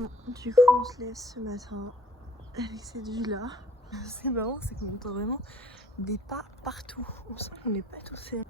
Bon, du coup on se lève ce matin avec cette vue là. C'est marrant, c'est qu'on entend vraiment des pas partout. On sent qu'on n'est pas tout seul.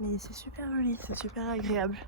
Mais c'est super joli, c'est super agréable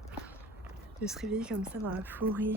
de se réveiller comme ça dans la forêt.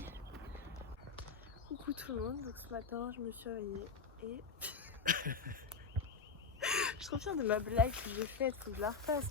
Coucou tout le monde, donc ce matin je me suis réveillée et je suis trop fière de ma blague que j'ai faite, faut que je la refasse.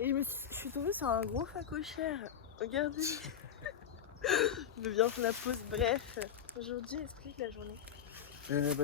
Et je suis tombée sur un gros phacochère, regardez. Je viens faire la pause, bref. Aujourd'hui, explique la journée.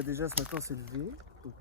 Déjà ce matin on s'est levé, donc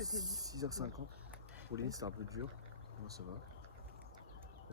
C'était 6h50. Pour Lénie c'était un peu dur, moi ça va.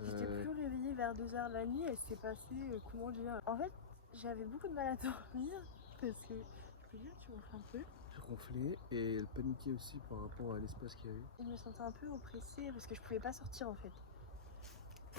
J'étais plus réveillée vers 2h de la nuit et c'est passé, comment dire. En fait, j'avais beaucoup de mal à dormir parce que, je peux dire, tu ronfles un peu. Je ronflais et elle paniquait aussi par rapport à l'espace qu'il y avait. Je me sentais un peu oppressée parce que je pouvais pas sortir en fait.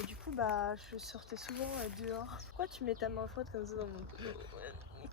Et du coup, bah, je sortais souvent dehors. Pourquoi tu mets ta main froide comme ça dans mon pied?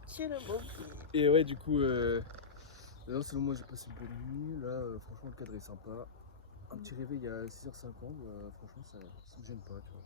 Tiens le bon pied. Et ouais, du coup, d'ailleurs, selon moi, j'ai passé une bonne nuit. Là, franchement, le cadre est sympa. Un petit réveil à 6h50, franchement, ça me gêne pas, tu vois.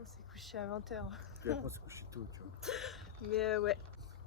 On s'est couché à 20h. Puis après, on s'est couché tôt, tu vois. Mais ouais.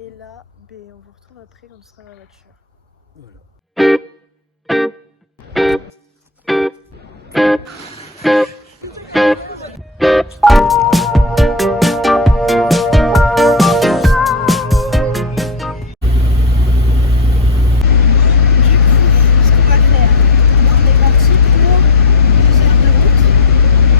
Et là, on vous retrouve après quand tu seras dans la voiture. Voilà.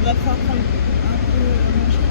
On va pouvoir prendre un peu à manger.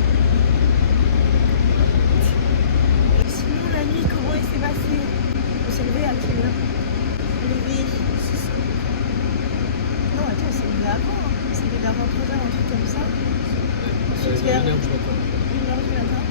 Sinon la nuit, comment il s'est passé? On s'est levé à quelle heure? Levé 6h. Non attends, on s'est levé avant, hein. On s'est levé vers 23h, un truc comme ça. Ensuite vers 1h du matin.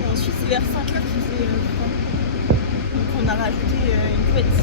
Et ensuite c'est vers 5h qu'il faisait froid. Donc on a rajouté une couette.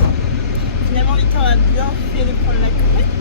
Finalement Victor a bien fait de prendre la couette.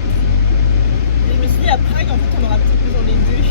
Et je me suis dit à Prague en fait on aura peut-être besoin des deux.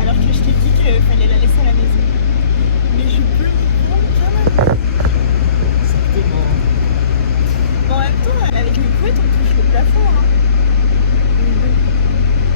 Alors que je t'ai dit qu'il fallait la laisser à la maison. Mais je peux comprendre quand même. C'est tellement... Mais en même temps avec les couettes on touche le plafond hein.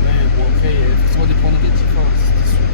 Ouais bon après il y a forcément des points négatifs hein, c'est sûr.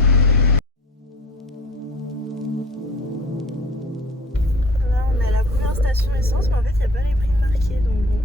Là on est à la première station essence mais en fait il n'y a pas les prix marqués donc bon.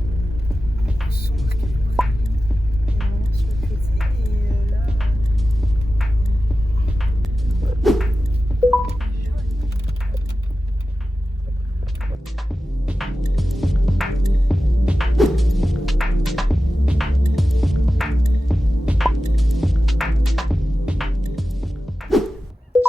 Ils sont marqués les prix. Sur le côté et là.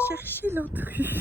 Chercher l'intrus.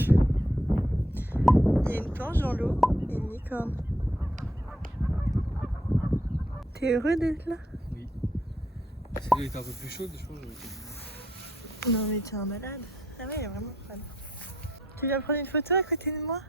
Il y a une planche dans l'eau et une licorne. T'es heureux d'être là? Oui. Si l'eau était un peu plus chaude, je pense que j'aurais été... Non mais t'es un malade. Ah ouais, il est vraiment fan. Tu viens prendre une photo à côté de moi?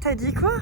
T'as dit quoi?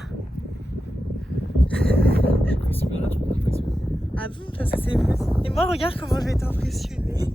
Super là, je peux t'impressionner. Ah bon? Parce que c'est vrai. Et moi regarde comment je vais t'impressionner.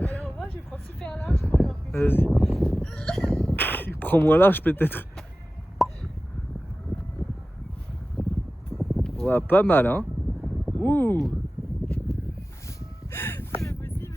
Alors moi je prends super large pour t'impressionner. Vas-y. Prends-moi large peut-être. Ouais, pas mal hein. Ouh. C'est pas possible.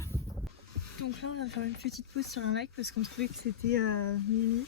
Donc là on vient de faire une petite pause sur un lac parce qu'on trouvait que c'était minuit.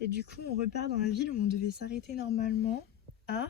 Et du coup on repart dans la ville où on devait s'arrêter normalement à...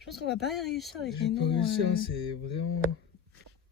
Je pense qu'on va pas y réussir avec les J'ai pas noms. réussi hein, c'est vraiment...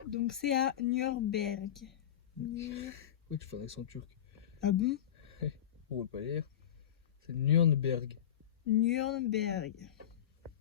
Donc c'est à Nürnberg. Oui, tu fais un accent turc. Ah bon? On va pas lire. C'est Nürnberg. Nürnberg.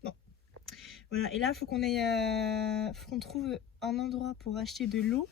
Bon. Voilà, et là faut qu'on aille, faut qu'on trouve un endroit pour acheter de l'eau.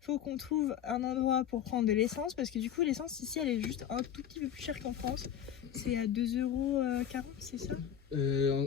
Faut qu'on trouve un endroit pour prendre de l'essence parce que du coup l'essence ici elle est juste un tout petit peu plus chère qu'en France. C'est à 2,40 €, c'est ça?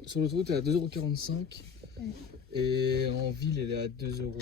Sur l'autoroute elle est à 2,45 €. Ouais. Et en ville elle est à 2 €.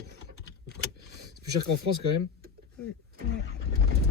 C'est plus cher qu'en France quand même. Ouais.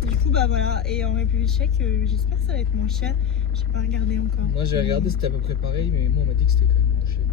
Du coup bah voilà, et en République tchèque j'espère que ça va être moins cher. J'ai pas regardé encore. Moi j'ai regardé, c'était à peu près pareil, mais moi on m'a dit que c'était quand même moins cher.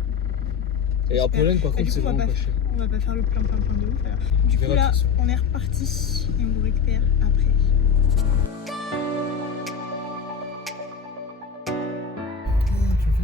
Et en Pologne, par Bah, contre, du c'est coup, vraiment pas cher. on va pas faire le plein de ouf. Alors. Du coup, verras là, tout ça. on est reparti et on vous récupère après.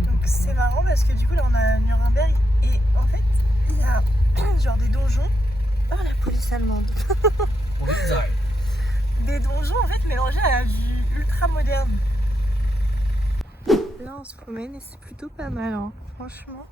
Donc, c'est marrant parce que du coup, là, on a Nuremberg et en fait, il y a genre des donjons. Oh, la police allemande! Des donjons en fait mélangés à la vue ultra moderne. Là, on se promène et c'est plutôt pas mal, hein. Franchement.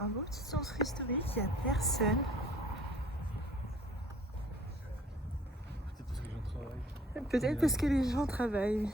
Un beau petit centre historique, il n'y a personne. Peut-être parce que les gens travaillent.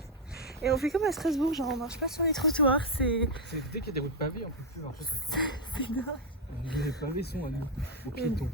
Et on fait comme à Strasbourg, genre on marche pas sur les trottoirs, c'est Dès qu'il y a des routes pavées, on peut plus marcher sur les dingue. Les pavés sont à nous, aux piétons.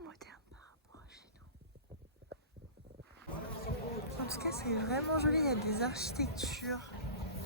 Moderne par rapport à chez nous. En tout cas, c'est vraiment joli. Il y a des architectures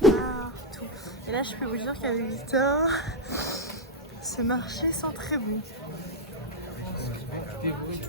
partout. Et là, je peux vous dire qu'avec Victor, ce marché sent très bon.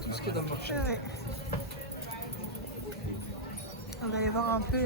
Tout ce qu'il y a dans le marché. Ouais. On va aller voir un peu.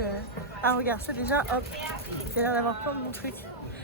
Ah, regarde, ça déjà, hop, il y a l'air d'avoir plein de bons trucs.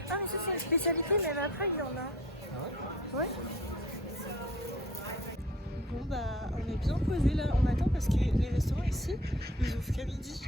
Ah, mais ça, c'est une spécialité, même à Prague, il y en a. Ouais. Bon bah on est bien posé là, on attend parce que les restaurants ici, ils ouvrent qu'à midi.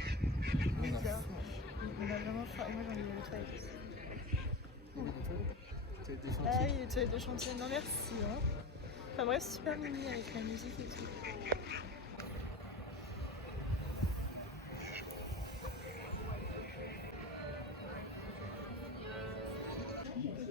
On a vraiment faim, moi j'ai envie d'aller aux toilettes. Ah oui, les toilettes de chantier, non merci. Hein. Enfin bref, super mini avec la musique et tout.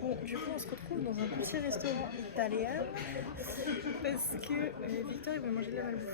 Bon, du coup on se retrouve dans un petit restaurant italien parce que Victor il veut manger de la malbouffe.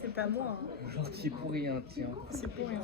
C'est pas moi, hein. Genre qui est pour rien, tiens. C'est pour rien.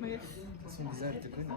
Bref. Son visage, je te connais.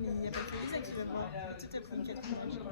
Mais il n'y a pas que Lisa qui va voir. Tout a pris 4 minutes.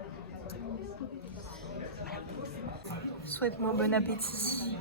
Souhaite-moi bon appétit.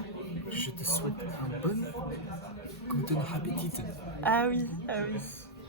Je te souhaite un bon guten Appetit. Ah oui,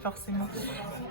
forcément.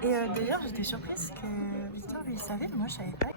Et d'ailleurs, j'étais surprise que Victor lui savait, mais moi je savais pas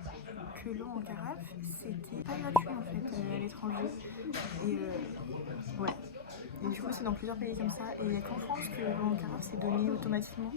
que l'eau en carafe c'était pas gratuit en fait à l'étranger. Et ouais. Et du coup, c'est dans plusieurs pays comme ça. Et il n'y a qu'en France que l'eau en carafe c'est donné automatiquement.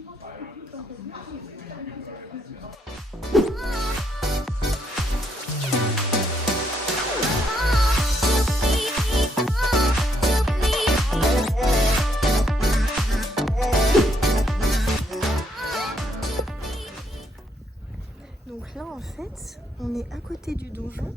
Donc là en fait, on est à côté du donjon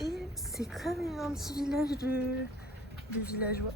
et c'est comme un petit village de villageois.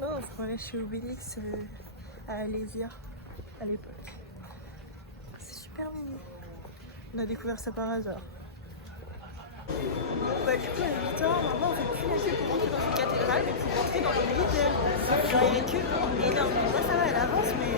Non, on se croirait chez Obélix à Alésia à l'époque. C'est super mignon. On a découvert ça par hasard. Bon, bah du coup avec Victor, maintenant on fait plus la queue pour rentrer dans une cathédrale mais pour rentrer dans le militaire. Genre il y a une queue énorme. Moi ça va, elle avance mais...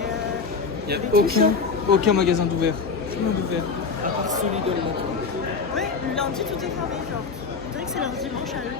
Il n'y a aucun magasin d'ouvert. Rien d'ouvert. À part Solidol maintenant. Ouais, le lundi tout est fermé, genre. On dirait que c'est leur dimanche à eux.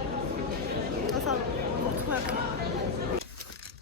Enfin, on retrouve après.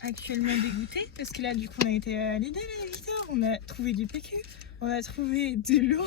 Actuellement dégoûté parce que là, du coup, on a été à Lidl avec Victor. On a trouvé du PQ. On a trouvé de l'eau.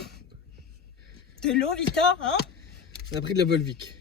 De l'eau, Victor, hein? On a pris de la Volvic.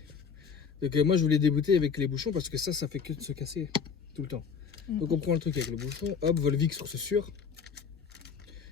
Donc moi, je voulais débouter avec les bouchons parce que ça fait que de se casser tout le temps. Donc on prend le truc avec le bouchon. Hop, Volvic sur ce sûr.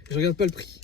Et je regarde pas le prix.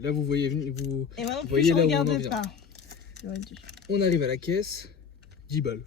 Là, vous voyez, vous Et moi non plus, voyez je là où on en regarde vient. pas. J'aurais dû. On arrive à la caisse, 10 balles.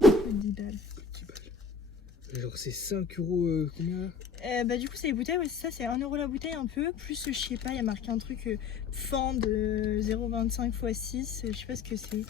10 balles. 10 balles. Genre c'est 5 euros combien là? Bah du coup c'est les bouteilles, ouais, c'est ça, c'est 1 euro la bouteille un peu, plus je sais pas, il y a marqué un truc fan de 0,25 x 6, je sais pas ce que c'est.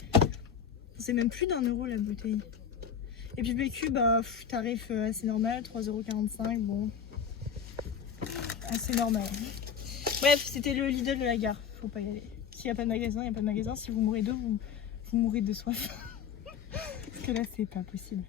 C'est même plus d'1 euro la bouteille. Et puis PQ, bah tarif assez normal, 3,45 €, bon. Assez normal. Bref, c'était le Lidl de la gare, faut pas y aller. S'il n'y a pas de magasin, il n'y a pas de magasin, si vous mourrez d'eau, vous mourrez de soif. Parce que là c'est pas possible.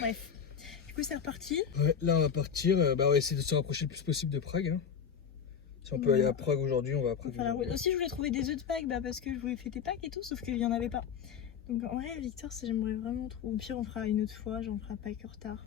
Bref. Du coup c'est reparti. Ouais, là on va partir, on va essayer de se rapprocher le plus possible de Prague. Hein. Si on peut aller à Prague aujourd'hui, on va à Prague. Enfin, aussi je voulais trouver des œufs de Pâques parce que je voulais fêter Pâques et tout, sauf qu'il n'y en avait pas. Donc en vrai Victor, j'aimerais vraiment trop. Au pire on fera une autre fois, j'en ferai Pâques en retard.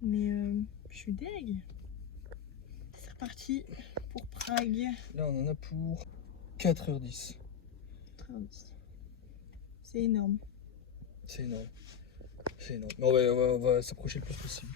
Mais je suis deg. C'est reparti pour Prague. Là on en a pour 4h10. 4h10. C'est énorme. C'est énorme. C'est énorme. Mais on va s'approcher le plus possible.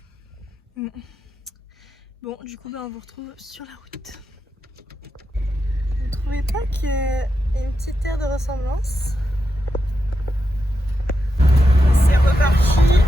Bon, du coup, on vous retrouve sur la route. Vous trouvez pas qu'il y a une petite aire de ressemblance? C'est reparti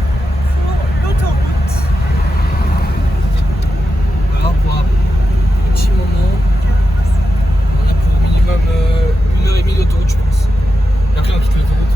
pour l'autoroute. Voilà, pour un petit moment. On a pour minimum 1h30 d'autoroute, je pense. Et après, on quitte l'autoroute.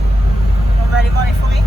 On va aller voir les forêts.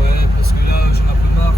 Ouais, parce que là, j'en ai un peu marre.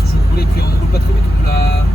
Toujours rouler, puis on roule pas trop vite. On roule à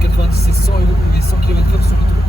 90 et 100 et on roule 100 km/h sur l'autoroute.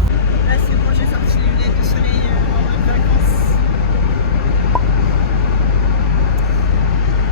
Là, c'est bon, j'ai sorti les lunettes de soleil en mode vacances.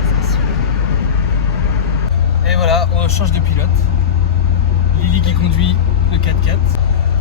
C'est sûr. Et voilà, on change de pilote. Lily qui conduit le 4x4.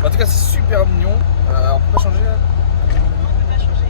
En tout cas, c'est super mignon. On peut pas changer là. On peut pas changer.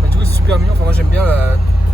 Bah, du coup, c'est super mignon. Enfin, moi, j'aime bien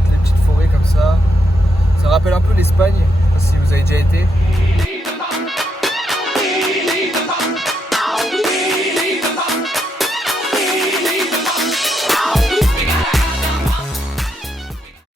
toutes les petites forêts comme ça. Ça rappelle un peu l'Espagne. Je sais pas si vous avez déjà été.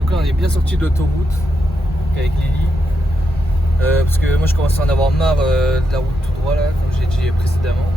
Donc là, on est bien sorti de l'autoroute avec Lily. Parce que moi je commence à en avoir marre de la route tout droit là, comme j'ai dit précédemment.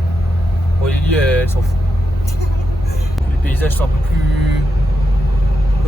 Bon, Lily elle s'en fout. Les paysages sont un peu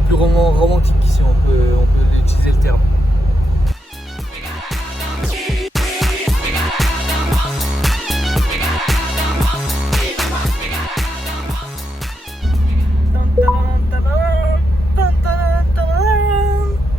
plus romantiques ici, on peut utiliser le terme.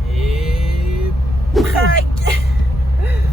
Et Prague.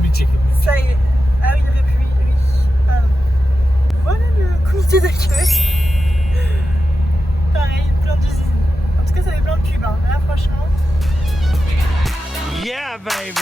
Budget. Ça y est. Ah oui, il y aurait pu, oui. Pardon. Voilà le comité d'accueil. Pareil, plein d'usines. En tout cas, ça fait plein de pubs. Hein. Là, franchement. Yeah, baby!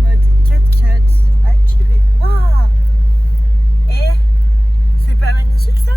Mode 4x4 activé. Waouh! Et c'est pas magnifique ça?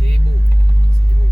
C'est beau. C'est beau.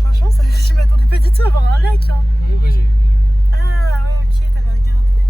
Franchement, ça, je m'attendais pas du tout à voir un lac. Hein. Oui, moi j'ai. Ah ouais, ok, t'avais regardé.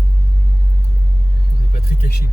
On n'est pas très caché.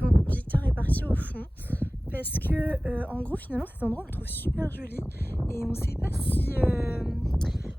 Bon, Victor est parti au fond parce que en gros finalement cet endroit on le trouve super joli et on sait pas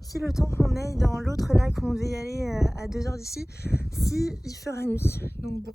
si le temps qu'on aille dans l'autre lac où on devait y aller à 2 heures d'ici, si il fera nuit. Donc bon,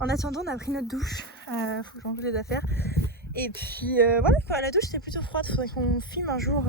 en attendant on a pris notre douche, faut que j'enlève les affaires. Et puis voilà quoi, la douche c'est plutôt froide, faudrait qu'on filme un jour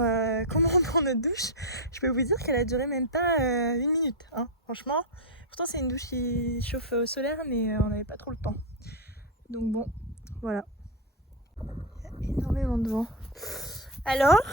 comment on prend notre douche. Je peux vous dire qu'elle a duré même pas 1 minute, hein, franchement. Pourtant c'est une douche qui chauffe au solaire mais on n'avait pas trop le temps. Donc bon, voilà. Il y a énormément de vent. Alors?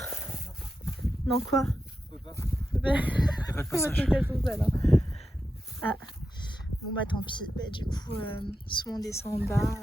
Non quoi? On peut pas. Je peux pas. T'as pas de passage. Ah. Bon bah tant pis. Bah, du coup, soit on descend en bas,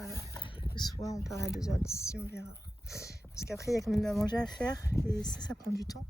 soit on part à 2 heures d'ici, on verra. Parce qu'après il y a quand même à manger à faire et ça prend du temps.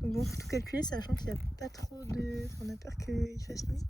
Donc bon, faut tout calculer, sachant qu'il n'y a pas trop de... Enfin, on a peur qu'il fasse nuit.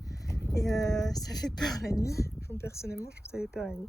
Et ça fait peur la nuit. Enfin, personnellement, je trouve que ça fait peur la nuit.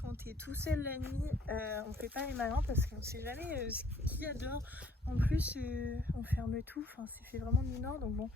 Quand t'es tout seul la nuit, on fait pas les malins parce qu'on sait jamais ce qu'il y a dehors. En plus, on ferme tout, enfin, c'est fait vraiment nuit nord, donc bon,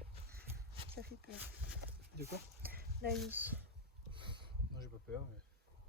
ça fait peur. De quoi? La nuit. Non, j'ai pas peur. Mais...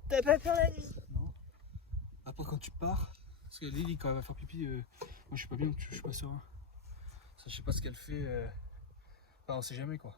T'as pas peur la nuit? Non. Après, quand tu pars, parce que Lily, quand elle va faire pipi, moi je suis pas bien, je suis pas serein. Ça, je sais pas ce qu'elle fait. Enfin, on sait jamais quoi.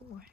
Ouais.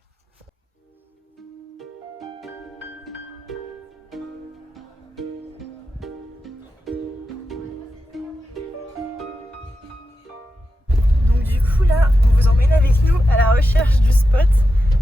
Donc du coup là, on vous emmène avec nous à la recherche du spot.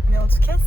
Mais en tout cas,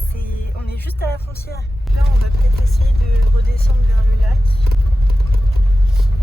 on est juste à la frontière. Là, on va peut-être essayer de redescendre vers le lac.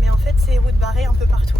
Mais en fait, c'est route barrée un peu partout.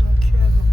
Donc bon,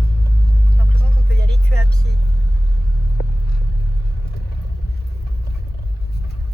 j'ai l'impression qu'on peut y aller que à pied.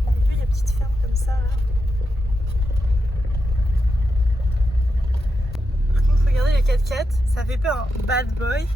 Au début, il y a une petite ferme comme ça là. Par contre, regardez le 4x4, ça fait peur. Hein. Bad boy,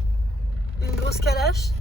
une grosse calache.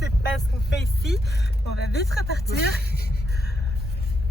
C'est pas ce qu'on fait ici. On va vite repartir.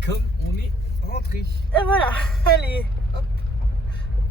Comme on est rentré. Et voilà, allez, hop.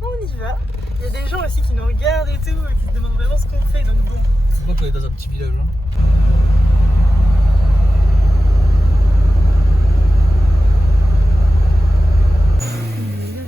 On y va. Il y a des gens aussi qui nous regardent et tout, et qui se demandent vraiment ce qu'on fait, donc bon. C'est pas qu'on est dans un petit village, hein.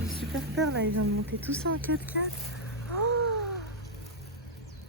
J'ai super peur là, ils viennent de monter tout ça en 4x4. Oh,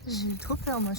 j'ai eu trop peur moi.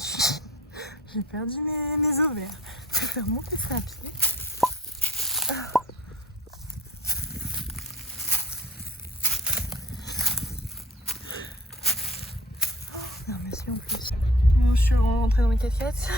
J'ai perdu mes ovaires. Je préfère monter ça à pied. Un monsieur en plus. Bon, je suis rentrée dans le 4x4.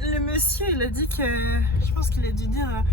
Le monsieur, il a dit que. Je pense qu'il a dû dire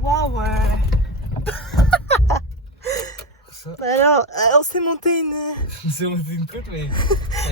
waouh. Alors, on s'est monté une. C'est une côte, mais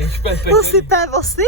je suis pas On s'est pas avancé.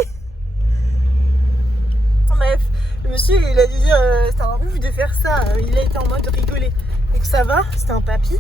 Bref, le monsieur, il a dû dire c'était un ouf de faire ça. Il a été en mode rigoler. Donc ça va, c'était un papy.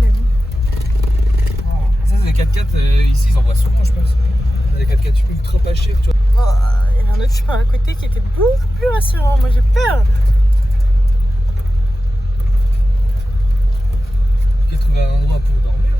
Mais bon. Ça, c'est des 4x4 ici, ils en voient souvent, je pense. Des 4x4 ultra pas chers, tu vois. Oh, il y a un autre chemin à côté qui était beaucoup plus rassurant. Moi, j'ai peur. J'ai trouvé un endroit pour dormir.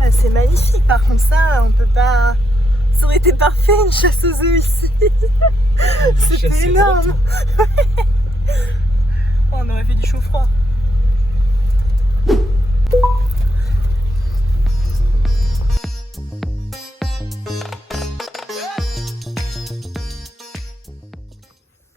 Ah, c'est magnifique. Par contre, ça, on peut pas. Ça aurait été parfait une chasse aux œufs ici. C'était énorme. Oh, on aurait fait du chaud-froid.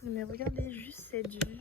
Mais regardez juste cette vue.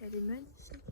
Elle est magnifique.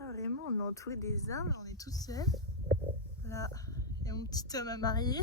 Ah, vraiment, on est entouré des arbres, on est tout seul. Là, il y a mon petit homme à marier.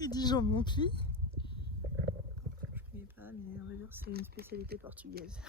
Il dit jambon cuit. Je connais pas, mais on va dire que c'est une spécialité portugaise.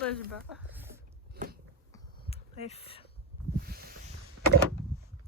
Non, je sais pas. Bref.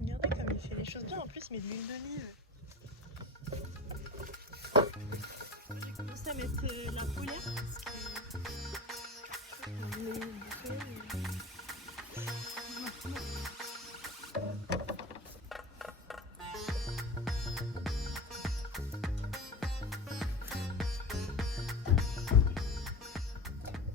Regardez comme il fait les choses bien. En plus, il met de l'huile d'olive. J'ai commencé à mettre la polaire parce que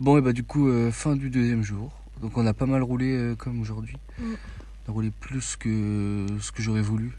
Bon, et bah du coup, fin du deuxième jour. Donc on a pas mal roulé comme aujourd'hui. On a roulé plus que ce que j'aurais voulu.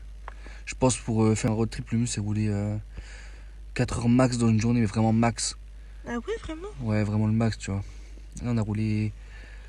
Je pense pour faire un road trip, le mieux c'est rouler 4 heures max dans une journée, mais vraiment max. Ah ouais, vraiment? Ouais, vraiment le max, tu vois. Là on a roulé...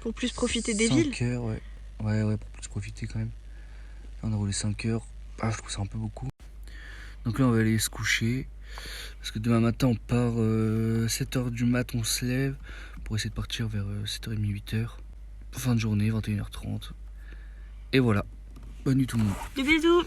Pour plus profiter des 5 villes? heures, ouais. Ouais, pour plus profiter quand même. Là on a roulé 5 heures. Ah, je trouve ça un peu beaucoup. Donc là on va aller se coucher. Parce que demain matin on part 7h du mat, on se lève pour essayer de partir vers 7h30, 8h. Fin de journée, 21h30. Et voilà. Bonne nuit tout le monde. Des bisous!